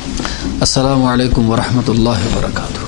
السلام علیکم ورحمۃ اللہ وبرکاتہ۔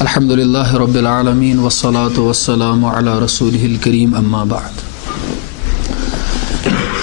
الحمدللہ رب العالمین والصلاة والسلام علی رسولہ الکریم، اما بعد۔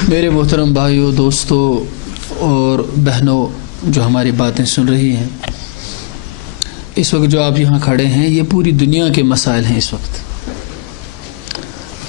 میرے محترم بھائیوں، دوستوں اور بہنوں جو ہماری باتیں سن رہی ہیں، اس وقت جو آپ یہاں کھڑے ہیں یہ پوری دنیا کے مسائل ہیں۔ اس وقت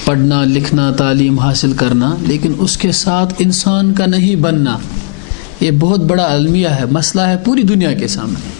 پڑھنا، لکھنا، تعلیم حاصل کرنا، لیکن اس کے ساتھ انسان کا نہیں بننا، یہ بہت بڑا المیہ ہے، مسئلہ ہے پوری دنیا کے سامنے۔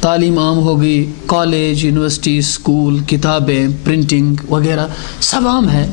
تعلیم عام ہو گئی، کالج، یونیورسٹی، اسکول، کتابیں، پرنٹنگ وغیرہ سب عام ہے،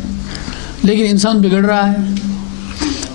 لیکن انسان بگڑ رہا ہے۔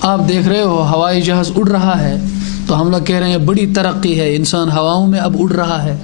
آپ دیکھ رہے ہو ہوائی جہاز اڑ رہا ہے تو ہم لوگ کہہ رہے ہیں بڑی ترقی ہے، انسان ہواؤں میں اب اڑ رہا ہے،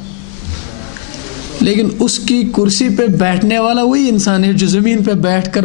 لیکن اس کی کرسی پہ بیٹھنے والا وہی انسان ہے جو زمین پہ بیٹھ کر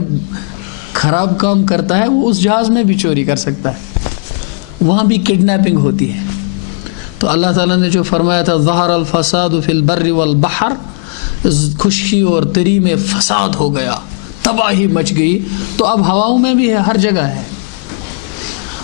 خراب کام کرتا ہے، وہ اس جہاز میں بھی چوری کر سکتا ہے، وہاں بھی کڈنیپنگ ہوتی ہے۔ تو اللہ تعالیٰ نے جو فرمایا تھا ظہر الفساد فی البر والبحر، خشکی اور تری میں فساد ہو گیا، تباہی مچ گئی، تو اب ہواؤں میں بھی ہے، ہر جگہ ہے۔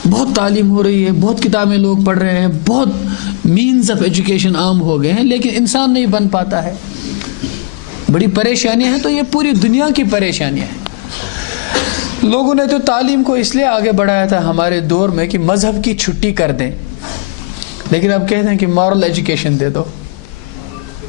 بہت تعلیم ہو رہی ہے، بہت کتابیں لوگ پڑھ رہے ہیں، بہت مینز آف ایجوکیشن عام ہو گئے ہیں، لیکن انسان نہیں بن پاتا ہے۔ بڑی پریشانیاں ہیں، تو یہ پوری دنیا کی پریشانیاں ہیں۔ لوگوں نے تو تعلیم کو اس لیے آگے بڑھایا تھا ہمارے دور میں کہ مذہب کی چھٹی کر دیں، لیکن اب کہتے ہیں کہ مورل ایجوکیشن دے دو،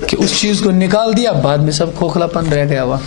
کہ اس چیز کو نکال دیا، بعد میں سب کھوکھلا پن رہ گیا وہاں۔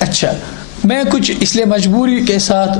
اچھا، میں کچھ اس لیے مجبوری کے ساتھ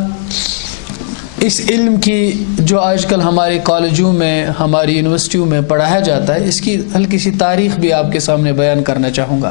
اس علم کی جو آج کل ہمارے کالجوں میں، ہماری یونیورسٹیوں میں پڑھایا جاتا ہے، اس کی ہلکی سی تاریخ بھی آپ کے سامنے بیان کرنا چاہوں گا،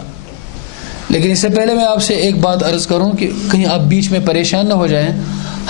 لیکن اس سے پہلے میں آپ سے ایک بات عرض کروں کہ کہیں آپ بیچ میں پریشان نہ ہو جائیں۔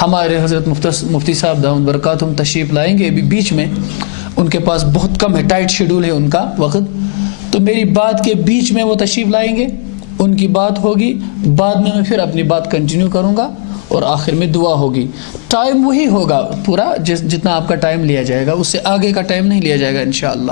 ہمارے حضرت مفتی صاحب دامت برکاتہم تشریف لائیں گے ابھی بیچ میں، ان کے پاس بہت کم ہے، ٹائٹ شیڈول ہے ان کا وقت، تو میری بات کے بیچ میں وہ تشریف لائیں گے، ان کی بات ہوگی، بعد میں پھر اپنی بات کنٹینیو کروں گا، اور آخر میں دعا ہوگی۔ ٹائم وہی ہوگا پورا جتنا آپ کا ٹائم لیا جائے گا، اس سے آگے کا ٹائم نہیں لیا جائے گا انشاءاللہ،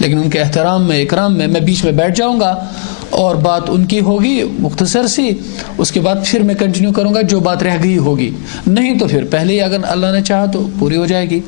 لیکن ان کے احترام میں، اکرام میں بیچ میں بیٹھ جاؤں گا اور بات ان کی ہوگی مختصر سی، اس کے بعد پھر میں کنٹینیو کروں گا جو بات رہ گئی ہوگی، نہیں تو پھر پہلے ہی اگر اللہ نے چاہا تو پوری ہو جائے گی۔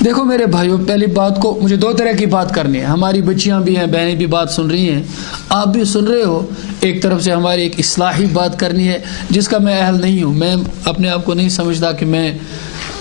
دیکھو میرے بھائیوں، پہلی بات کو مجھے دو طرح کی بات کرنی ہے۔ ہماری بچیاں بھی ہیں، بہنیں بھی بات سن رہی ہیں، آپ بھی سن رہے ہو۔ ایک طرف سے ہماری ایک اصلاحی بات کرنی ہے جس کا میں اہل نہیں ہوں، میں اپنے آپ کو نہیں سمجھتا کہ میں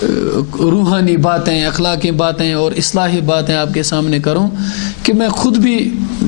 روحانی باتیں، اخلاقی باتیں اور اصلاحی باتیں آپ کے سامنے کروں، کہ میں خود بھی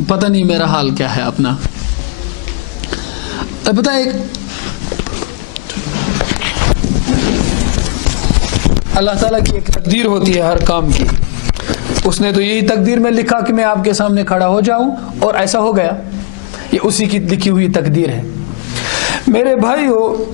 پتہ نہیں میرا حال کیا ہے اپنا۔ اب بتا، ایک اللہ تعالیٰ کی ایک تقدیر ہوتی ہے ہر کام کی، اس نے تو یہی تقدیر میں لکھا کہ میں آپ کے سامنے کھڑا ہو جاؤں، اور ایسا ہو گیا، یہ اسی کی لکھی ہوئی تقدیر ہے۔ میرے بھائیو،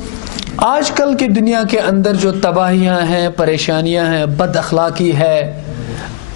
آج کل کی دنیا کے اندر جو تباہیاں ہیں، پریشانیاں ہیں، بد اخلاقی ہے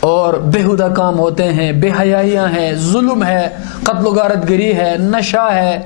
اور بیہودہ کام ہوتے ہیں، بے حیائیاں ہیں، ظلم ہے، قتل و غارت گری ہے، نشہ ہے،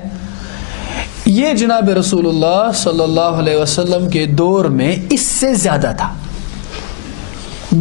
یہ جناب رسول اللہ صلی اللہ علیہ وسلم کے دور میں اس سے زیادہ تھا،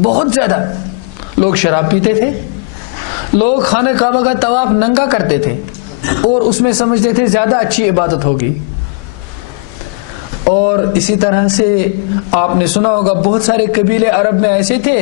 بہت زیادہ۔ لوگ شراب پیتے تھے، لوگ خانہ کعبہ کا طواف ننگا کرتے تھے اور اس میں سمجھتے تھے زیادہ اچھی عبادت ہوگی، اور اسی طرح سے آپ نے سنا ہوگا بہت سارے قبیلے عرب میں ایسے تھے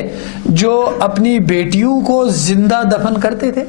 جو اپنی بیٹیوں کو زندہ دفن کرتے تھے۔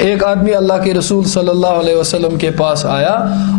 ایک آدمی اللہ کے رسول صلی اللہ علیہ وسلم کے پاس آیا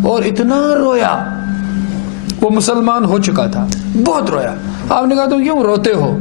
اور اتنا رویا، وہ مسلمان ہو چکا تھا، بہت رویا۔ آپ نے کہا تم کیوں روتے ہو،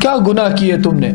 کیا گناہ کیے تم نے؟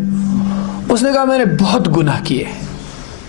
اس نے کہا میں نے بہت گناہ کیے۔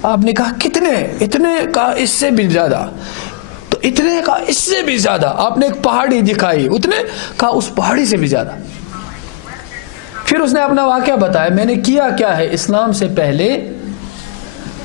آپ نے کہا کتنے؟ اتنے؟ کہا اس سے بھی زیادہ۔ تو اتنے؟ کہا اس سے بھی زیادہ۔ آپ نے ایک پہاڑی دکھائی، اتنے؟ کہا اس پہاڑی سے بھی زیادہ۔ پھر اس نے اپنا واقعہ بتایا، میں نے کیا کیا ہے۔ اسلام سے پہلے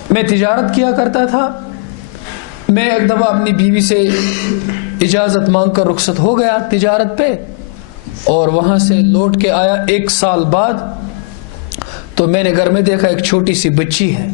میں تجارت کیا کرتا تھا، میں ایک دفعہ اپنی بیوی سے اجازت مانگ کر رخصت ہو گیا تجارت پہ، اور وہاں سے لوٹ کے آیا 1 سال بعد، تو میں نے گھر میں دیکھا ایک چھوٹی سی بچی ہے۔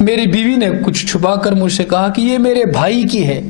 میری بیوی نے کچھ چھپا کر مجھ سے کہا کہ یہ میرے بھائی کی ہے۔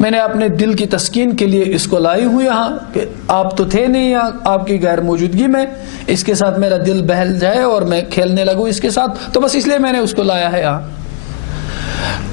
میں نے اپنے دل کی تسکین کے لیے اس کو لائی ہوں یہاں، کہ آپ تو تھے نہیں یہاں، آپ کی غیر موجودگی میں اس کے ساتھ میرا دل بہل جائے اور میں کھیلنے لگوں اس کے ساتھ، تو بس اس لیے میں نے اس کو لایا ہے یہاں۔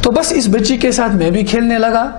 تو بس اس بچی کے ساتھ میں بھی کھیلنے لگا،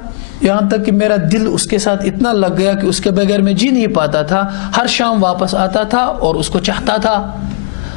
یہاں تک کہ میرا دل اس کے ساتھ اتنا لگ گیا کہ اس کے بغیر میں جی نہیں پاتا تھا. ہر شام واپس آتا تھا اور اس کو چاہتا تھا,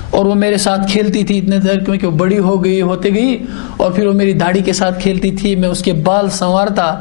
اور وہ میرے ساتھ کھیلتی تھی اتنے دیر کیونکہ وہ بڑی ہو گئی ہوتے گئی, اور پھر وہ میری داڑھی کے ساتھ کھیلتی تھی, میں اس کے بال سنوارتا,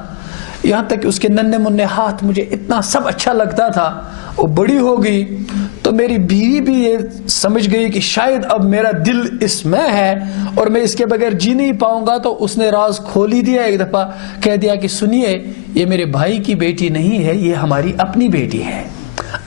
یہاں تک کہ اس کے ننھے منھے ہاتھ مجھے اتنا سب اچھا لگتا تھا. وہ بڑی ہو گئی تو میری بیوی بھی یہ سمجھ گئی کہ شاید اب میرا دل اس میں ہے اور میں اس کے بغیر جی نہیں پاؤں گا, تو اس نے راز کھول ہی دیا. ایک دفعہ کہہ دیا کہ سنیے, یہ میرے بھائی کی بیٹی نہیں ہے, یہ ہماری اپنی بیٹی ہے.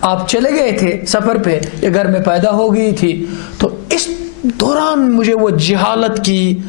آپ چلے گئے تھے سفر پہ, یہ گھر میں پیدا ہو گئی تھی. تو اس دوران مجھے وہ جہالت کی,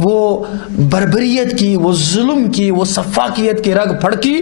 وہ بربریت کی, وہ ظلم کی, وہ سفاکیت کی رگ پھڑکی,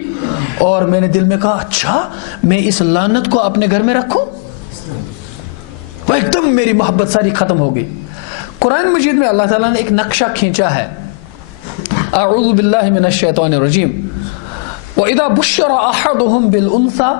اور میں نے دل میں کہا اچھا میں اس لعنت کو اپنے گھر میں رکھوں. وہ ایک دم میری محبت ساری ختم ہو گئی. قرآن مجید میں اللہ تعالیٰ نے ایک نقشہ کھینچا ہے. اعوذ باللہ من الشیطان الرجیم. وَإِذَا بُشِّرَ أَحَدُهُمْ بِالْأُنْثَى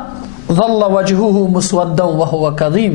ظَلَّ وَجْهُهُ مُسْوَدًّا وَهُوَ كَظِيمٌ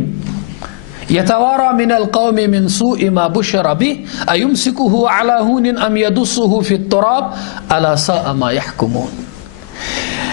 يَتَوَارَى مِنَ الْقَوْمِ مِنْ سُوءِ مَا بُشِّرَ بِهِ أَيُمْسِكُهُ عَلَى هُونٍ أَمْ يَدُسُّهُ فِي التُّرَابِ أَلَا سَاءَ مَا يَحْكُمُونَ.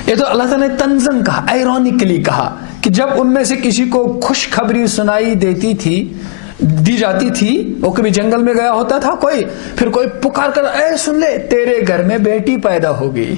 یہ تو اللہ تعالیٰ نے تنزن کہا, ایرونیکلی کہا کہ جب ان میں سے کسی کو خوشخبری سنائی دی جاتی تھی, وہ کبھی جنگل میں گیا ہوتا تھا کوئی, پھر کوئی پکار کر اے سن لے تیرے گھر میں بیٹی پیدا ہو گئی,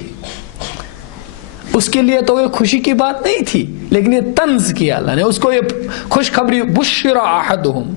اس کے لیے تو یہ خوشی کی بات نہیں تھی, لیکن یہ طنز کیا اللہ نے. اس کو یہ خوشخبری بشر احدہم,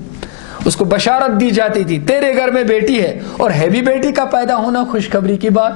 اس کو بشارت دی جاتی تھی تیرے گھر میں بیٹی ہے, اور ہے بھی بیٹی کا پیدا ہونا خوشخبری کی بات.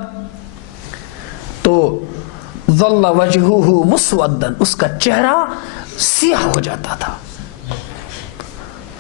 تو ظل وجہہ مسودًا, اس کا چہرہ سیاہ ہو جاتا تھا,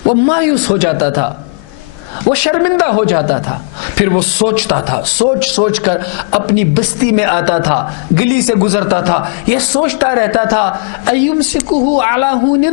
وہ مایوس ہو جاتا تھا, وہ شرمندہ ہو جاتا تھا. پھر وہ سوچتا تھا, سوچ کر اپنی بستی میں آتا تھا, گلی سے گزرتا تھا, یہ سوچتا رہتا تھا ایمسکہ علی ہون,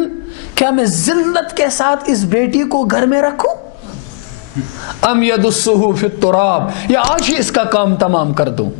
کیا میں ذلت کے ساتھ اس بیٹی کو گھر میں رکھوں, ام یدسہ فی التراب, یا آج ہی اس کا کام تمام کر دوں,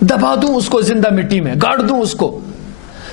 دبا دوں اس کو زندہ مٹی میں, گاڑ دوں اس کو.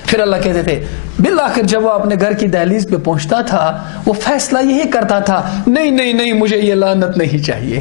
پھر اللہ کہتے تھے بالآخر جب وہ اپنے گھر کی دہلیز پہ پہنچتا تھا, وہ فیصلہ یہی کرتا تھا نہیں مجھے یہ لعنت نہیں چاہیے.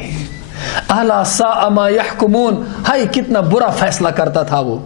الا ساء ما يحكمون, ہائے کتنا برا فیصلہ کرتا تھا وہ.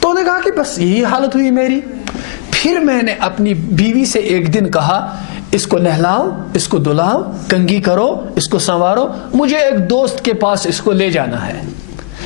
تو نے کہا کہ بس یہی حالت ہوئی میری. پھر میں نے اپنی بیوی سے ایک دن کہا اس کو نہلاؤ, اس کو دلاؤ, کنگھی کرو, اس کو سنوارو, مجھے ایک دوست کے پاس اس کو لے جانا ہے.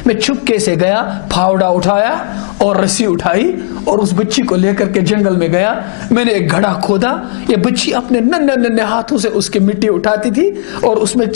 میں چپکے سے گیا, پھاوڑا اٹھایا اور رسی اٹھائی اور اس بچی کو لے کر کے جنگل میں گیا. میں نے ایک گڑھا کھودا, یہ بچی اپنے ننھے ہاتھوں سے اس کی مٹی اٹھاتی تھی اور اس میں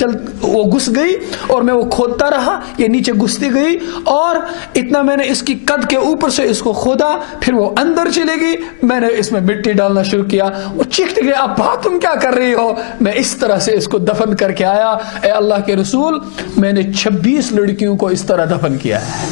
وہ گھس گئی, اور میں وہ کھودتا رہا, یہ نیچے گھستی گئی, اور اتنا میں نے اس کی قد کے اوپر سے اس کو کھودا, پھر وہ اندر چلے گئی. میں نے اس میں مٹی ڈالنا شروع کیا, وہ چیختے گئے ابا تم کیا کر رہی ہو. میں اس طرح سے اس کو دفن کر کے آیا. اے اللہ کے رسول, میں نے 26 لڑکیوں کو اس طرح دفن کیا ہے,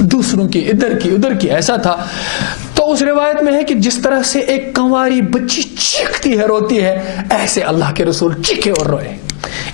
دوسروں کی ادھر کی ادھر کی, ایسا تھا. تو اس روایت میں ہے کہ جس طرح سے ایک کنواری بچی چیختی ہے, روتی ہے, ایسے اللہ کے رسول چیخے اور روئے.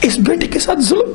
اس بیٹی کے ساتھ ظلم,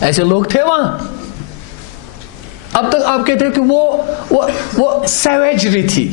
ایسے لوگ تھے وہاں. اب تک آپ کہتے ہیں کہ وہ سیویجری تھی,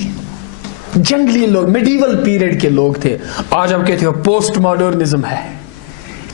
جنگلی لوگ, میڈیول پیریڈ کے لوگ تھے. آج آپ کہتے ہو پوسٹ ماڈرنزم ہے,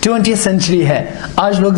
20th سینچری ہے. آج لوگ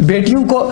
بیٹیوں کو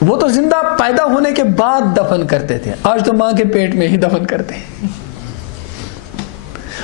وہ تو زندہ پیدا ہونے کے بعد دفن کرتے تھے, آج تو ماں کے پیٹ میں ہی دفن کرتے ہیں.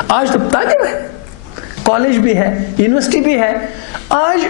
آج تو تعلیم ہے, کالج بھی ہے, یونیورسٹی بھی ہے. آج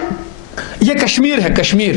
یہ کشمیر ہے, کشمیر,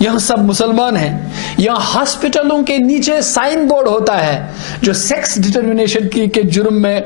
یہاں سب مسلمان ہیں. یہاں ہاسپٹلوں کے نیچے سائن بورڈ ہوتا ہے جو سیکس ڈٹرمنیشن کے جرم میں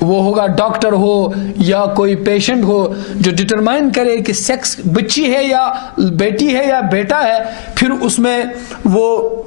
وہ ہوگا, ڈاکٹر ہو یا کوئی پیشنٹ ہو جو ڈٹرمائن کرے کہ سیکس بچی ہے یا بیٹی ہے یا بیٹا ہے, پھر اس میں وہ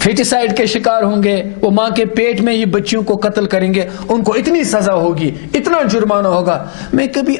فیٹیسائڈ کے شکار ہوں گے, وہ ماں کے پیٹ میں ہی بچیوں کو قتل کریں گے, ان کو اتنی سزا ہوگی, اتنا جرمانہ ہوگا. میں کبھی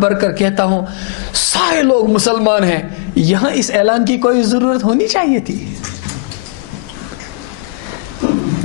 بھر کر کہتا ہوں سارے لوگ مسلمان ہیں, یہاں اس اعلان کی کوئی ضرورت ہونی چاہیے تھی.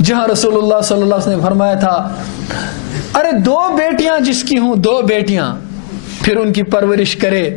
جہاں رسول اللہ صلی اللہ علیہ وسلم نے فرمایا تھا ارے 2 بیٹیاں جس کی ہوں, 2 بیٹیاں, پھر ان کی پرورش کرے,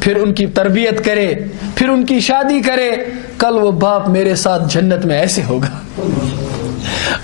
پھر ان کی تربیت کرے, پھر ان کی شادی کرے, کل وہ باپ میرے ساتھ جنت میں ایسے ہوگا.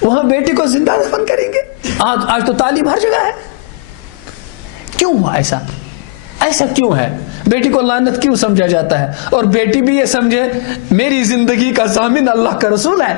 وہاں بیٹی کو زندہ دفن کریں گے. آج تو تعلیم ہر جگہ ہے. کیوں ہوا ایسا؟ ایسا کیوں ہے؟ بیٹی کو لعنت کیوں سمجھا جاتا ہے؟ اور بیٹی بھی یہ سمجھے میری زندگی کا ضامن اللہ کا رسول ہے.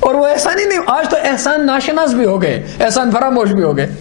اور وہ احسان ہی نہیں، آج تو احسان ناشناس بھی ہو گئے، احسان فراموش بھی ہو گئے.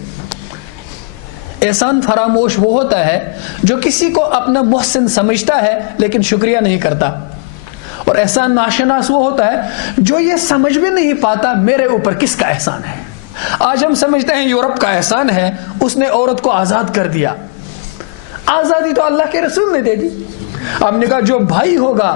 احسان فراموش وہ ہوتا ہے جو کسی کو اپنا محسن سمجھتا ہے لیکن شکریہ نہیں کرتا. اور احسان ناشناس وہ ہوتا ہے جو یہ سمجھ بھی نہیں پاتا میرے اوپر کس کا احسان ہے. آج ہم سمجھتے ہیں یورپ کا احسان ہے، اس نے عورت کو آزاد کر دیا. آزادی تو اللہ کے رسول نے دے دی. ہم نے کہا جو بھائی ہوگا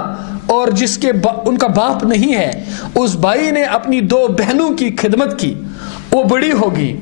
اور جس کے ان کا باپ نہیں ہے، اس بھائی نے اپنی 2 بہنوں کی خدمت کی، وہ بڑی ہوگی،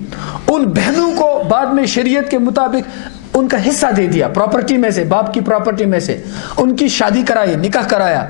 ان بہنوں کو بعد میں شریعت کے مطابق ان کا حصہ دے دیا پراپرٹی میں سے، باپ کی پراپرٹی میں سے، ان کی شادی کرائی، نکاح کرایا،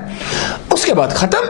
اس کے بعد ختم.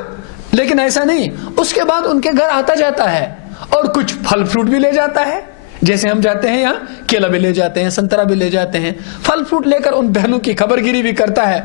لیکن ایسا نہیں، اس کے بعد ان کے گھر آتا جاتا ہے اور کچھ پھل فروٹ بھی لے جاتا ہے. جیسے ہم جاتے ہیں یہاں کیلا بھی لے جاتے ہیں، سنترا بھی لے جاتے ہیں، پھل فروٹ لے کر ان بہنوں کی خبر گیری بھی کرتا ہے.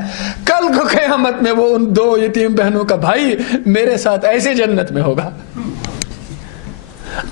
کل کو قیامت میں وہ ان 2 یتیم بہنوں کا بھائی میرے ساتھ ایسے جنت میں ہوگا.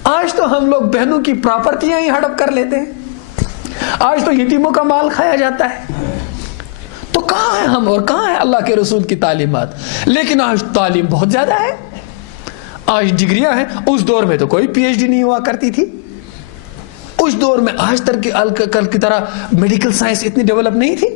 آج تو ہم لوگ بہنوں کی پراپرٹیاں ہی ہڑپ کر لیتے ہیں. آج تو یتیموں کا مال کھایا جاتا ہے. تو کہاں ہیں ہم اور کہاں ہے اللہ کے رسول کی تعلیمات؟ لیکن آج تعلیم بہت زیادہ ہے، آج ڈگریاں ہیں. اس دور میں تو کوئی پی ایچ ڈی نہیں ہوا کرتی تھی. اس دور میں آج تک کل کی طرح میڈیکل سائنس اتنی ڈیولپ نہیں تھی.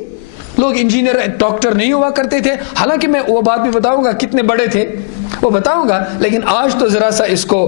لوگ انجینئر ڈاکٹر نہیں ہوا کرتے تھے. حالانکہ میں وہ بات بھی بتاؤں گا کتنے بڑے تھے وہ بتاؤں گا، لیکن آج تو ذرا سا اس کو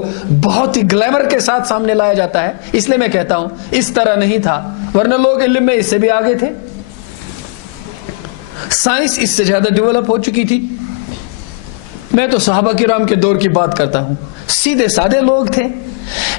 بہت ہی گلیمر کے ساتھ سامنے لایا جاتا ہے. اس لیے میں کہتا ہوں اس طرح نہیں تھا، ورنہ لوگ علم میں اس سے بھی آگے تھے. سائنس اس سے زیادہ ڈیولپ ہو چکی تھی. میں تو صحابہ کرام کے دور کی بات کرتا ہوں، سیدھے سادے لوگ تھے.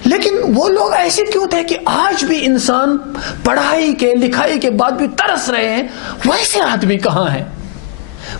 لیکن وہ لوگ ایسے کیوں تھے کہ آج بھی انسان پڑھائی کے لکھائی کے بعد بھی ترس رہے ہیں ویسے آدمی کہاں ہے،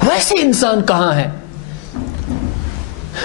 ویسے انسان کہاں ہے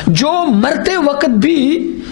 جو مرتے وقت بھی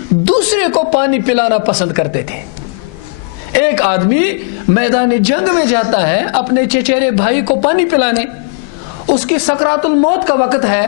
دوسرے کو پانی پلانا پسند کرتے تھے. ایک آدمی میدان جنگ میں جاتا ہے اپنے چچیرے بھائی کو پانی پلانے، اس کی سکرات الموت کا وقت ہے،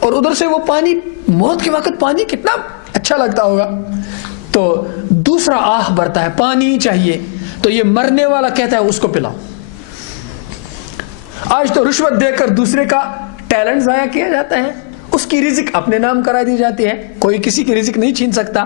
اور ادھر سے وہ پانی، موت کے وقت پانی کتنا اچھا لگتا ہوگا، تو دوسرا آہ بھرتا ہے پانی چاہیے، تو یہ مرنے والا کہتا ہے اس کو پلاؤ. آج تو رشوت دے کر دوسرے کا ٹیلنٹ ضائع کیا جاتا ہے، اس کی رزق اپنے نام کرا دی جاتی ہے، کوئی کسی کی رزق نہیں چھین سکتا.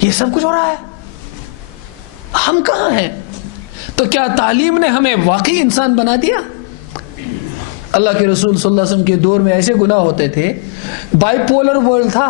یہ سب کچھ ہو رہا ہے. ہم کہاں ہیں؟ تو کیا تعلیم نے ہمیں واقعی انسان بنا دیا؟ اللہ کے رسول صلی اللہ علیہ وسلم کے دور میں ایسے گناہ ہوتے تھے. بائی پولر ورلڈ تھا،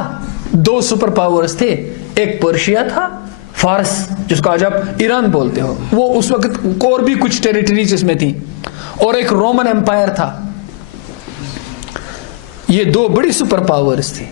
2 سپر پاورز تھے، ایک پرشیا تھا، فارس جس کو آج آپ ایران بولتے ہو، وہ اس وقت اور بھی کچھ ٹیریٹریز اس میں تھی، اور ایک رومن امپائر تھا. یہ 2 بڑی سپر پاورز تھی.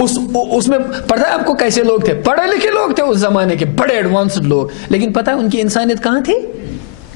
اس میں پتہ ہے آپ کو کیسے لوگ تھے؟ پڑھے لکھے لوگ تھے اس زمانے کے، بڑے ایڈوانسڈ لوگ. لیکن پتہ ہے ان کی انسانیت کہاں تھی؟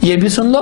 یہ بھی سن لو.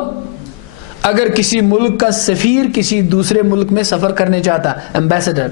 اگر کسی ملک کا سفیر کسی دوسرے ملک میں سفر کرنے جاتا، ایمبیسڈر،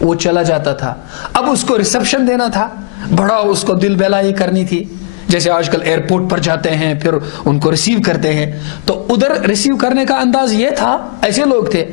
وہ چلا جاتا تھا، اب اس کو ریسپشن دینا تھا، بڑا اس کو دل بہلائی کرنی تھی. جیسے آج کل ایئرپورٹ پر جاتے ہیں پھر ان کو ریسیو کرتے ہیں، تو ادھر ریسیو کرنے کا انداز یہ تھا، ایسے لوگ تھے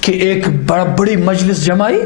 کہ ایک بڑی مجلس جمائی،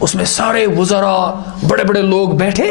اس میں سارے وزراء بڑے بڑے لوگ بیٹھے،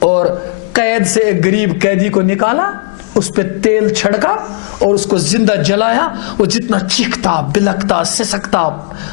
اور قید سے ایک غریب قیدی کو نکالا، اس پہ تیل چھڑکا اور اس کو زندہ جلایا. وہ جتنا چیختا، بلکتا، سسکتا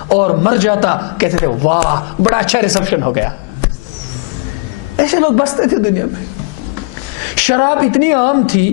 اور مر جاتا، کہتے تھے واہ بڑا اچھا ریسپشن ہو گیا. ایسے لوگ بستے تھے دنیا میں. شراب اتنی عام تھی،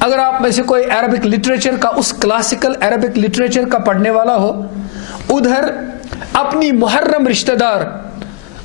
اگر آپ میں سے کوئی عربک لٹریچر کا، اس کلاسیکل عربک لٹریچر کا پڑھنے والا ہو، ادھر اپنی محرم رشتہ دار،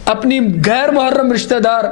اپنی غیر محرم رشتہ دار،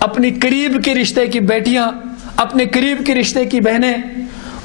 اپنی قریب کے رشتے کی بیٹیاں، اپنے قریب کے رشتے کی بہنیں،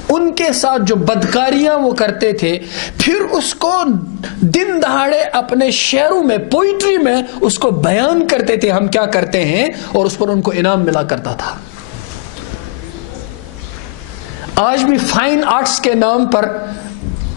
ان کے ساتھ جو بدکاریاں وہ کرتے تھے، پھر اس کو دن دہاڑے اپنے شعروں میں، پوئٹری میں اس کو بیان کرتے تھے ہم کیا کرتے ہیں، اور اس پر ان کو انعام ملا کرتا تھا. آج بھی فائن آرٹس کے نام پر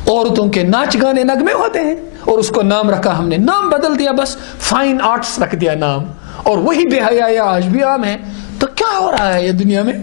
عورتوں کے ناچ گانے نغمے ہوتے ہیں، اور اس کو نام رکھا ہم نے، نام بدل دیا، بس فائن آرٹس رکھ دیا نام، اور وہی بے حیائی آج بھی عام ہے. تو کیا ہو رہا ہے یہ دنیا میں؟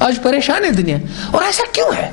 آج پریشان ہے دنیا. اور ایسا کیوں ہے؟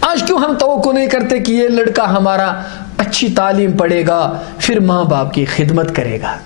آج کیوں ہم توقع نہیں کرتے کہ یہ لڑکا ہمارا اچھی تعلیم پڑھے گا، پھر ماں باپ کی خدمت کرے گا؟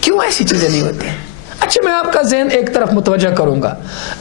کیوں ایسی چیزیں نہیں ہوتی ہیں؟ اچھا میں آپ کا ذہن ایک طرف متوجہ کروں گا.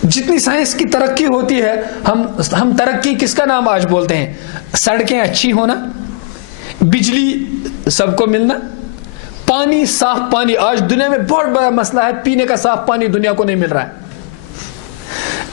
جتنی سائنس کی ترقی ہوتی ہے, ہم ترقی کس کا نام آج بولتے ہیں؟ سڑکیں اچھی ہونا, بجلی سب کو ملنا, پانی, صاف پانی. آج دنیا میں بہت بڑا مسئلہ ہے, پینے کا صاف پانی دنیا کو نہیں مل رہا ہے.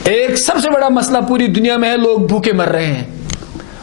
ایک سب سے بڑا مسئلہ پوری دنیا میں ہے, لوگ بھوکے مر رہے ہیں,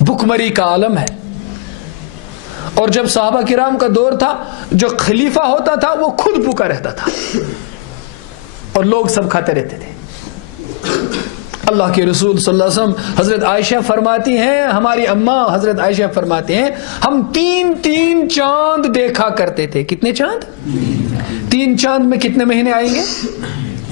بھوک مری کا عالم ہے. اور جب صحابہ کرام کا دور تھا, جو خلیفہ ہوتا تھا وہ خود بھوکا رہتا تھا اور لوگ سب کھاتے رہتے تھے. اللہ کے رسول صلی اللہ علیہ وسلم, حضرت عائشہ فرماتی ہیں, ہماری اماں حضرت عائشہ فرماتے ہیں, ہم 3 چاند دیکھا کرتے تھے. کتنے چاند؟ 3 چاند میں کتنے مہینے آئیں گے؟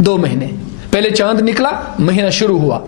2 مہینے. پہلے چاند نکلا, مہینہ شروع ہوا,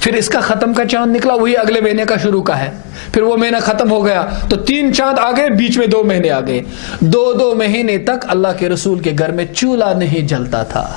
پھر اس کا ختم کا چاند نکلا, وہی اگلے مہینے کا شروع کا ہے, پھر وہ مہینہ ختم ہو گیا, تو 3 چاند آ گئے, بیچ میں 2 مہینے آ گئے. 2 مہینے تک اللہ کے رسول کے گھر میں چولہا نہیں جلتا تھا.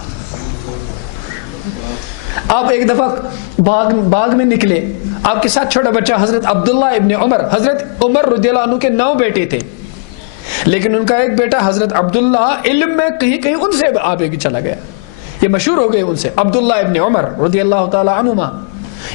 آپ ایک دفعہ باغ میں نکلے, آپ کے ساتھ چھوٹا بچہ حضرت عبداللہ ابن عمر, حضرت عمر رضی اللہ عنہ کے 9 بیٹے تھے, لیکن ان کا ایک بیٹا حضرت عبداللہ علم میں کہیں ان سے آگے چلا گیا, یہ مشہور ہو گئے ان سے, عبداللہ ابن عمر رضی اللہ تعالی عنہما.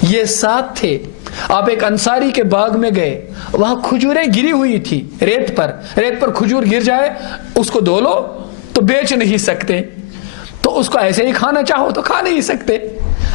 یہ 7 تھے. آپ ایک انصاری کے باغ میں گئے, وہاں کھجوریں گری ہوئی تھی ریت پر کھجور گر جائے, اس کو دھو لو تو بیچ نہیں سکتے, تو اس کو ایسے ہی کھانا چاہو تو کھا نہیں سکتے.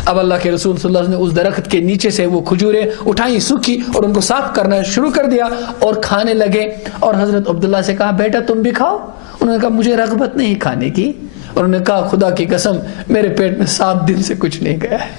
اب اللہ کے رسول صلی اللہ علیہ وسلم نے اس درخت کے نیچے سے وہ کھجوریں اٹھائیں, سوکھی, اور ان کو صاف کرنا شروع کر دیا اور کھانے لگے. اور حضرت عبداللہ سے کہا, بیٹا تم بھی کھاؤ. انہوں نے کہا, مجھے رغبت نہیں کھانے کی. انہوں نے کہا, خدا کی قسم میرے پیٹ میں 7 دن سے کچھ نہیں گیا ہے,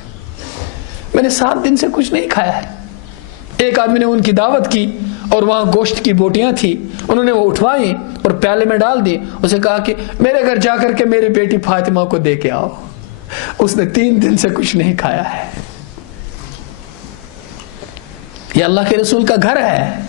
میں نے 7 دن سے کچھ نہیں کھایا ہے. ایک آدمی نے ان کی دعوت کی اور وہاں گوشت کی بوٹیاں تھی, انہوں نے وہ اٹھوائی اور پیالے میں ڈال دی. اسے کہا کہ میرے گھر جا کر کے میری بیٹی فاطمہ کو دے کے آؤ. اس نے 3 دن سے کچھ نہیں کھایا ہے. یہ اللہ کے رسول کا گھر ہے,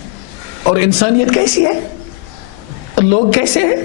اور انسانیت کیسی ہے, لوگ کیسے ہیں.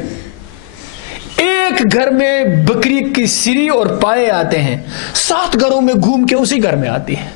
ایک گھر میں بکری کی سری اور پائے آتے ہیں, 7 گھروں میں گھوم کے اسی گھر میں آتی ہے,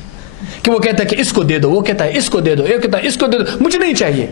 کہ وہ کہتا ہے کہ اس کو دے دو, وہ کہتا ہے اس کو دے دو, یہ کہتا ہے اس کو دے دو, مجھے نہیں چاہیے.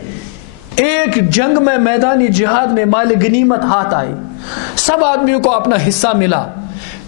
ایک جنگ میں, میدانی جہاد میں مال غنیمت ہاتھ آئی, سب آدمیوں کو اپنا حصہ ملا.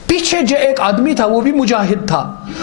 پیچھے جو ایک آدمی تھا وہ بھی مجاہد تھا,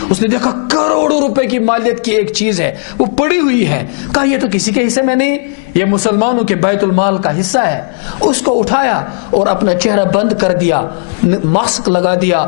اس نے دیکھا کروڑوں روپے کی مالیت کی ایک چیز ہے, وہ پڑی ہوئی ہے. کہا یہ تو کسی کے حصے میں نہیں, یہ مسلمانوں کے بیت المال کا حصہ ہے. اس کو اٹھایا اور اپنا چہرہ بند کر دیا, ماسک لگا دیا,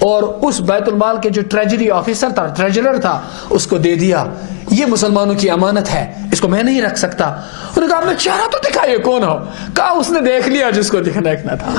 اور اس بیت المال کے جو ٹریجری آفیسر تھا, ٹریجرر تھا, اس کو دے دیا. یہ مسلمانوں کی امانت ہے, اس کو میں نہیں رکھ سکتا. انہوں نے کہا, میں چہرہ تو دکھائیے کون ہو. کہا اس نے دیکھ لیا جس کو دیکھنا تھا.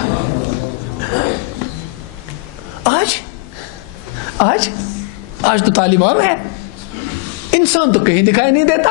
آج تو تعلیم عام ہے, انسان تو کہیں دکھائی نہیں دیتا.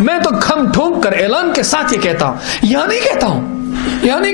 میں تو کھم ٹھونک کر اعلان کے ساتھ یہ کہتا ہوں, یہاں نہیں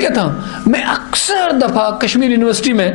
کہتا ہوں, میں اکثر دفعہ کشمیر یونیورسٹی میں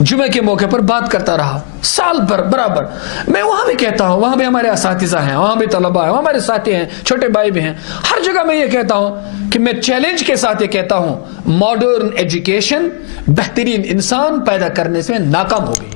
جمعے کے موقع پر بات کرتا رہا, سال بھر برابر. میں وہاں بھی کہتا ہوں, وہاں بھی ہمارے اساتذہ ہیں, وہاں بھی طلباء ہیں, وہاں ہمارے ساتھی ہیں, چھوٹے بھائی بھی ہیں, ہر جگہ میں یہ کہتا ہوں کہ میں چیلنج کے ساتھ یہ کہتا ہوں, ماڈرن ایجوکیشن بہترین انسان پیدا کرنے سے ناکام ہو گئی.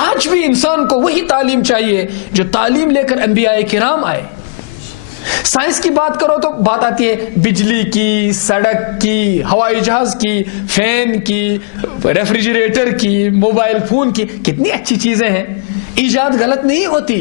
آج بھی انسان کو وہی تعلیم چاہیے جو تعلیم لے کر انبیاء کرام آئے. سائنس کی بات کرو تو بات آتی ہے بجلی کی, سڑک کی, ہوائی جہاز کی, فین کی, ریفریجریٹر کی, موبائل فون کی. کتنی اچھی چیزیں ہیں, ایجاد غلط نہیں ہوتی.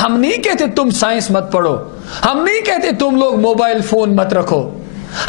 ہم نہیں کہتے تم سائنس مت پڑھو, ہم نہیں کہتے تم لوگ موبائل فون مت رکھو,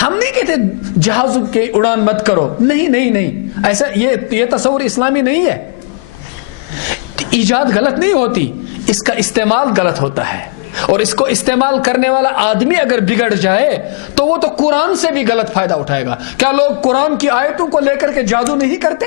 ہم نہیں کہتے جہازوں کی اڑان مت کرو. نہیں, ایسا یہ تصور اسلامی نہیں ہے. ایجاد غلط نہیں ہوتی, اس کا استعمال غلط ہوتا ہے, اور اس کو استعمال کرنے والا آدمی اگر بگڑ جائے تو وہ تو قرآن سے بھی غلط فائدہ اٹھائے گا. کیا لوگ قرآن کی آیتوں کو لے کر کے جادو نہیں کرتے؟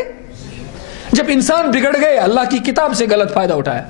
جب انسان بگڑ گئے, اللہ کی کتاب سے غلط فائدہ اٹھایا.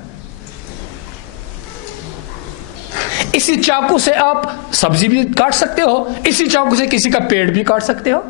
اسی چاقو سے آپ سبزی بھی کاٹ سکتے ہو, اسی چاقو سے کسی کا پیٹ بھی کاٹ سکتے ہو,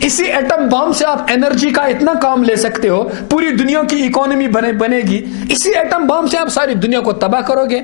اسی ایٹم بم سے آپ انرجی کا اتنا کام لے سکتے ہو, پوری دنیا کی اکانومی بنے گی. اسی ایٹم بم سے آپ ساری دنیا کو تباہ کرو گے.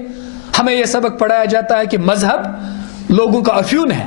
ہمیں یہ سبق پڑھایا جاتا ہے کہ مذہب لوگوں کا افیون ہے.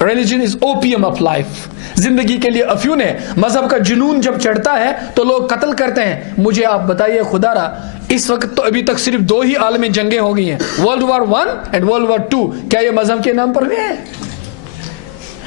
Religion is opium of life, زندگی کے لیے افیون ہے. مذہب کا جنون جب چڑھتا ہے تو لوگ قتل کرتے ہیں. مجھے آپ بتائیے خدا را, اس وقت تو ابھی تک صرف 2 ہی عالمی جنگیں ہو گئی ہیں, World War I and World War II. کیا یہ مذہب کے نام پر ہوئے ہیں؟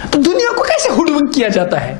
تو دنیا کو کیسے ہڈونگ کیا جاتا ہے،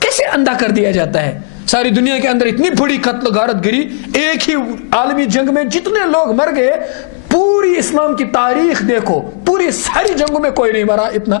کیسے اندھا کر دیا جاتا ہے. ساری دنیا کے اندر اتنی بڑی قتل و غارت گری، ایک ہی عالمی جنگ میں جتنے لوگ مر گئے، پوری اسلام کی تاریخ دیکھو، پوری ساری جنگوں میں کوئی نہیں مرا اتنا.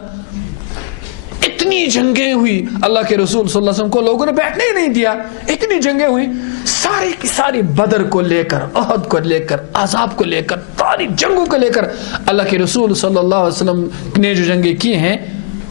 اتنی جنگیں ہوئی، اللہ کے رسول صلی اللہ علیہ وسلم کو لوگوں نے بیٹھنے ہی نہیں دیا. اتنی جنگیں ہوئی، ساری کی ساری بدر کو لے کر، احد کو لے کر، احزاب کو لے کر، ساری جنگوں کو لے کر اللہ کے رسول صلی اللہ علیہ وسلم نے جو جنگیں کی ہیں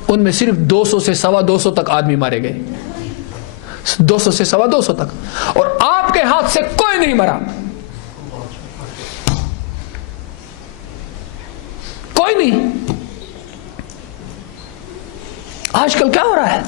ان میں صرف 200 سے 250 تک آدمی مارے گئے. 200 سے 250 تک، اور آپ کے ہاتھ سے کوئی نہیں مرا، کوئی نہیں. آج کل کیا ہو رہا ہے؟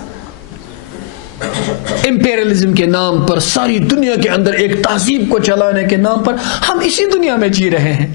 امپیریلزم کے نام پر، ساری دنیا کے اندر ایک تہذیب کو چلانے کے نام پر ہم اسی دنیا میں جی رہے ہیں،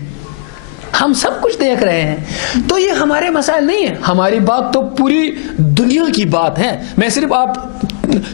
ہم سب کچھ دیکھ رہے ہیں. تو یہ ہمارے مسائل نہیں ہیں، ہماری بات تو پوری دنیا کی بات ہے. میں صرف آپ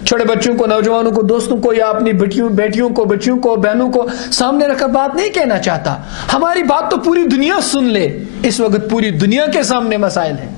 چھوٹے بچوں کو، نوجوانوں کو، دوستوں کو، یا اپنی بیٹیوں کو، بچیوں کو، بہنوں کو سامنے رکھ کر بات نہیں کہنا چاہتا. ہماری بات تو پوری دنیا سن لے. اس وقت پوری دنیا کے سامنے مسائل ہیں،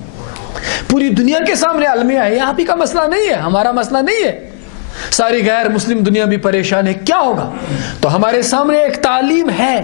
پوری دنیا کے سامنے المیہ ہے. یہ آپ ہی کا مسئلہ نہیں ہے، ہمارا مسئلہ نہیں ہے. ساری غیر مسلم دنیا بھی پریشان ہے. کیا ہوگا؟ تو ہمارے سامنے ایک تعلیم ہے،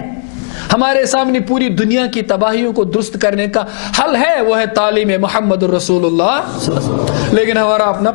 ہمارے سامنے پوری دنیا کی تباہیوں کو درست کرنے کا حل ہے، وہ ہے تعلیم محمد الرسول اللہ صلی اللہ علیہ وسلم. لیکن ہمارا اپنا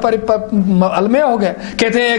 المیہ ہو گیا. کہتے ہیں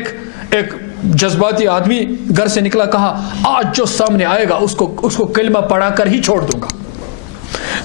ایک جذباتی آدمی گھر سے نکلا، کہا آج جو سامنے آئے گا اس کو کلمہ پڑھا کر ہی چھوڑ دوں گا.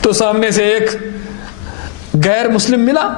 تو سامنے سے ایک غیر مسلم ملا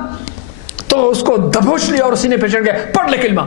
تو اس کو دبوچ لیا اور سینے پہ چڑھ گیا، پڑھ لے کلمہ،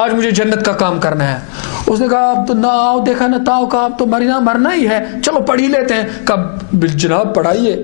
آج مجھے جنت کا کام کرنا ہے. اس نے کہا اب تو نہ آؤ، دیکھا نہ تاؤ، کہا اب تو مرنا ہی ہے، چلو پڑھ ہی لیتے ہیں. کہا جناب پڑھائیے.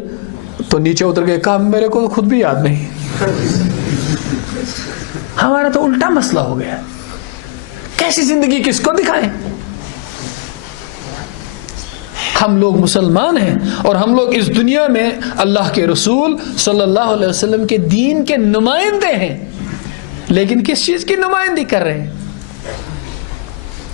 تو نیچے اتر گئے، کہا میرے کو خود بھی یاد نہیں. ہمارا تو الٹا مسئلہ ہو گیا. کیسی زندگی کس کو دکھائیں؟ ہم لوگ مسلمان ہیں اور ہم لوگ اس دنیا میں اللہ کے رسول صلی اللہ علیہ وسلم کے دین کے نمائندے ہیں، لیکن کس چیز کی نمائندگی کر رہے ہیں؟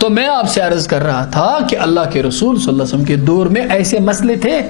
تو میں آپ سے عرض کر رہا تھا کہ اللہ کے رسول صلی اللہ علیہ وسلم کے دور میں ایسے مسئلے تھے.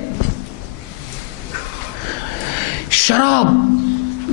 شراب،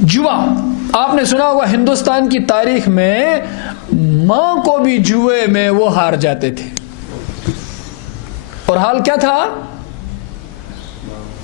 جوا، آپ نے سنا ہوگا ہندوستان کی تاریخ میں ماں کو بھی جوئے میں وہ ہار جاتے تھے. اور حال کیا تھا؟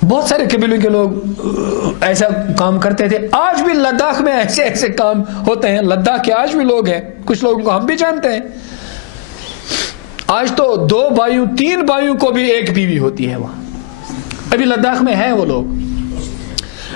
بہت سارے قبیلوں کے لوگ ایسا کام کرتے تھے. آج بھی لداخ میں ایسے کام ہوتے ہیں. لداخ کے آج بھی لوگ ہیں، کچھ لوگوں کو ہم بھی جانتے ہیں. آج تو 2 بھائیوں 3 بھائیوں کو بھی ایک بیوی ہوتی ہے وہاں. ابھی لداخ میں ہیں وہ لوگ.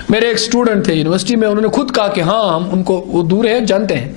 میرے ایک سٹوڈنٹ تھے یونیورسٹی میں، انہوں نے خود کہا کہ ہاں ہم ان کو، وہ دور ہے جانتے ہیں،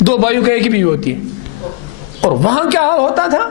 2 بھائیوں کا ایک ہی بیوی ہوتی ہے. اور وہاں کیا حال ہوتا تھا؟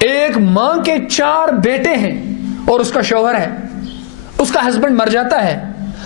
ایک ماں کے 4 بیٹے ہیں اور اس کا شوہر ہے. اس کا ہسبینڈ مر جاتا ہے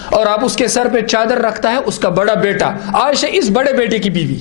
اور آپ اس کے سر پہ چادر رکھتا ہے اس کا بڑا بیٹا، آج سے اس بڑے بیٹے کی بیوی.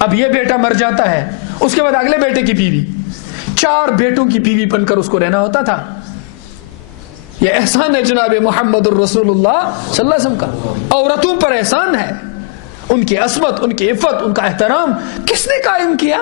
اب یہ بیٹا مر جاتا ہے، اس کے بعد اگلے بیٹے کی بیوی. 4 بیٹوں کی بیوی بن کر اس کو رہنا ہوتا تھا. یہ احسان ہے جناب محمد الرسول اللہ صلی اللہ علیہ وسلم کا. عورتوں پر احسان ہے، ان کی عصمت، ان کی عفت، ان کا احترام کس نے قائم کیا؟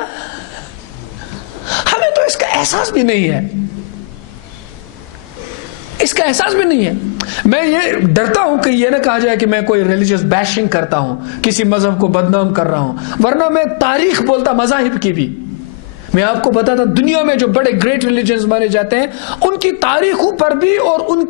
ہمیں تو اس کا احساس بھی نہیں ہے، اس کا احساس بھی نہیں ہے. میں یہ ڈرتا ہوں کہ یہ نہ کہا جائے کہ میں کوئی ریلیجیس بیشنگ کرتا ہوں، کسی مذہب کو بدنام کر رہا ہوں، ورنہ میں تاریخ بولتا مذاہب کی بھی. میں آپ کو بتاتا دنیا میں جو بڑے گریٹ ریلیجنز مانے جاتے ہیں ان کی تاریخوں پر بھی اور ان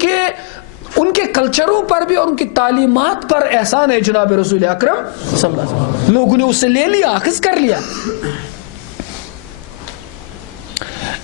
کے کلچروں پر بھی اور ان کی تعلیمات پر احسان ہے جناب رسول اکرم صلی اللہ علیہ وسلم. لوگوں نے اس سے لے لیا، اخذ کر لیا.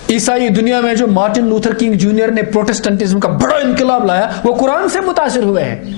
عیسائی دنیا میں جو مارٹن لوتھر کنگ جونیئر نے پروٹسٹنٹزم کا بڑا انقلاب لایا، وہ قرآن سے متاثر ہوئے ہیں.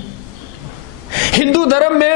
ہندو دھرم میں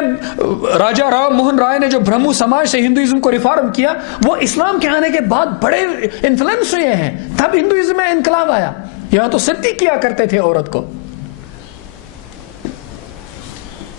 راجا رام موہن رائے نے جو برہمو سماج سے ہندوازم کو ریفارم کیا، وہ اسلام کے آنے کے بعد بڑے انفلوئنس ہوئے ہیں. تب ہندوازم میں انقلاب آیا. یہاں تو ستی کیا کرتے تھے عورت کو.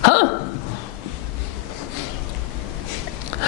ہاں،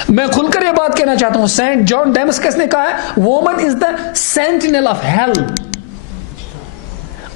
میں کھل کر یہ بات کہنا چاہتا ہوں، سینٹ جان ڈیمسکس نے کہا ہے woman is the sentinel of hell.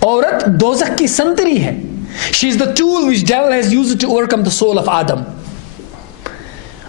عورت دوزخ کی سنتری ہے. She is the tool which devil has used to overcome the soul of Adam.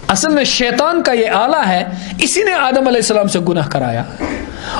اصل میں شیطان کا یہ آلہ ہے، اسی نے آدم علیہ السلام سے گناہ کرایا.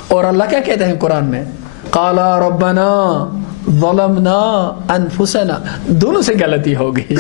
اور اللہ کیا کہتے ہیں قرآن میں؟ قَالَا رَبَّنَا ظلمنا انفسنا، دونوں سے غلطی ہو گئی.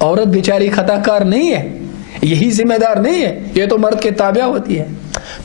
عورت بیچاری خطا کار نہیں ہے، یہی ذمہ دار نہیں ہے، یہ تو مرد کے تابع ہوتی ہے.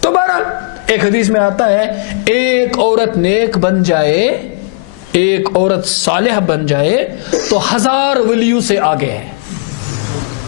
تو بہرحال ایک حدیث میں آتا ہے ایک عورت نیک بن جائے، ایک عورت صالح بن جائے تو 1000 ولیوں سے آگے ہے.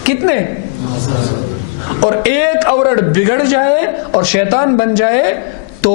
کتنے؟ اور ایک عورت بگڑ جائے اور شیطان بن جائے تو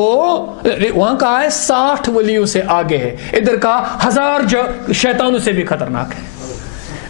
وہاں کہا ہے 60 ولیوں سے آگے ہے، ادھر کہا 1000 شیطانوں سے بھی خطرناک ہے.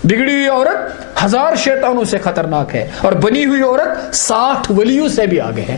بگڑی ہوئی عورت 1000 شیطانوں سے خطرناک ہے اور بنی ہوئی عورت 60 ولیوں سے بھی آگے ہے.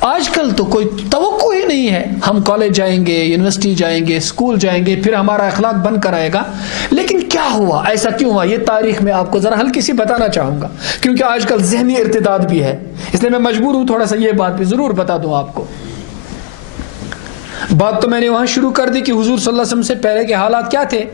آج کل تو کوئی توقع ہی نہیں ہے، ہم کالج جائیں گے، یونیورسٹی جائیں گے، اسکول جائیں گے، پھر ہمارا اخلاق بن کر آئے گا. لیکن کیا ہوا، ایسا کیوں ہوا، یہ تاریخ میں آپ کو ذرا ہلکی سی بتانا چاہوں گا، کیونکہ آج کل ذہنی ارتداد بھی ہے، اس لیے میں مجبور ہوں تھوڑا سا یہ بات بھی ضرور بتا دوں آپ کو. بات تو میں نے وہاں شروع کر دی کہ حضور صلی اللہ علیہ وسلم سے پہلے کے حالات کیا تھے،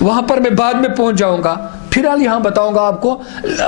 وہاں پر میں بعد میں پہنچ جاؤں گا. پھر یہاں بتاؤں گا آپ کو.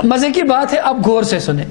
مزے کی بات ہے، آپ غور سے سنیں.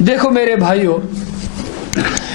دیکھو میرے بھائیو،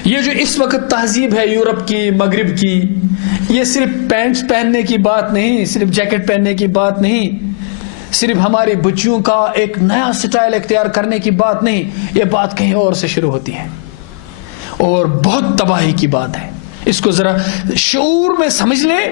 یہ جو اس وقت تہذیب ہے یورپ کی، مغرب کی، یہ صرف پینٹس پہننے کی بات نہیں، صرف جیکٹ پہننے کی بات نہیں، صرف ہماری بچیوں کا ایک نیا سٹائل اختیار کرنے کی بات نہیں. یہ بات کہیں اور سے شروع ہوتی ہے اور بہت تباہی کی بات ہے. اس کو ذرا شعور میں سمجھ لیں.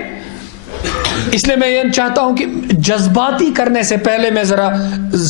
اس لیے میں یہ چاہتا ہوں کہ جذباتی کرنے سے پہلے میں ذرا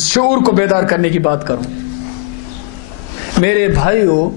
شعور کو بیدار کرنے کی بات کروں. میرے بھائیو،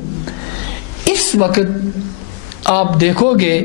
اس وقت آپ دیکھو گے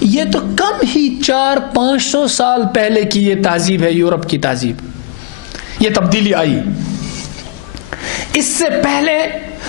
یہ تو کم ہی 400-500 سال پہلے کی یہ تہذیب ہے، یورپ کی تہذیب. یہ تبدیلی آئی. اس سے پہلے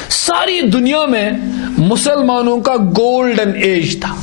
ساری دنیا میں مسلمانوں کا گولڈن ایج تھا.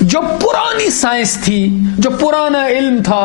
جو پرانی سائنس تھی، جو پرانا علم تھا،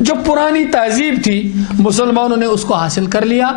جو پرانی تہذیب تھی، مسلمانوں نے اس کو حاصل کر لیا.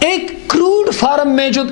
ایک کروڈ فارم میں جو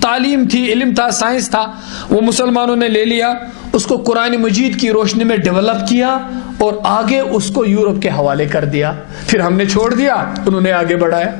تعلیم تھی، علم تھا، سائنس تھا، وہ مسلمانوں نے لے لیا، اس کو قرآن مجید کی روشنی میں ڈیولپ کیا اور آگے اس کو یورپ کے حوالے کر دیا. پھر ہم نے چھوڑ دیا، انہوں نے آگے بڑھایا.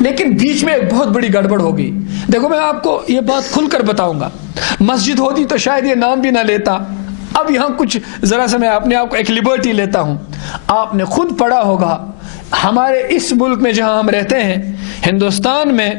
لیکن بیچ میں ایک بہت بڑی گڑبڑ ہو گئی. دیکھو میں آپ کو یہ بات کھل کر بتاؤں گا، مسجد ہوتی تو شاید یہ نام بھی نہ لیتا. اب یہاں کچھ ذرا سا میں اپنے آپ کو ایک لبرٹی لیتا ہوں. آپ نے خود پڑھا ہوگا ہمارے اس ملک میں جہاں ہم رہتے ہیں، ہندوستان میں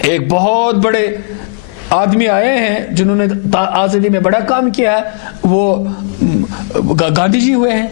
ایک بہت بڑے آدمی آئے ہیں جنہوں نے آزادی میں بڑا کام کیا ہے، وہ گاندھی جی ہوئے ہیں.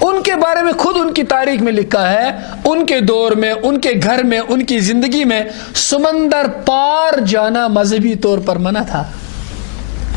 ان کے بارے میں خود ان کی تاریخ میں لکھا ہے، ان کے دور میں، ان کے گھر میں، ان کی زندگی میں سمندر پار جانا مذہبی طور پر منع تھا.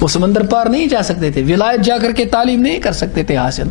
وہ سمندر پار نہیں جا سکتے تھے، ولایت جا کر کے تعلیم نہیں کر سکتے تھے حاصل.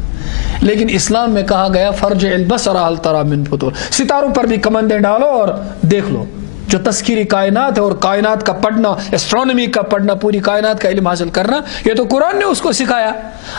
لیکن اسلام میں کہا گیا فرج البصر هل ترى من فطور، ستاروں پر بھی کمندیں ڈالو اور دیکھ لو. جو تذکیری کائنات ہے اور کائنات کا پڑھنا، ایسٹرونومی کا پڑھنا، پوری کائنات کا علم حاصل کرنا، یہ تو قرآن نے اس کو سکھایا.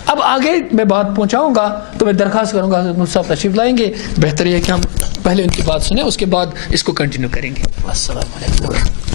اب آگے میں بات پہنچاؤں گا تو میں درخواست کروں گا حضرت مفتی صاحب تشریف لائیں گے. بہتر یہ کہ ہم پہلے ان کی بات سنیں، اس کے بعد اس کو کنٹینیو کریں گے. السلام علیکم.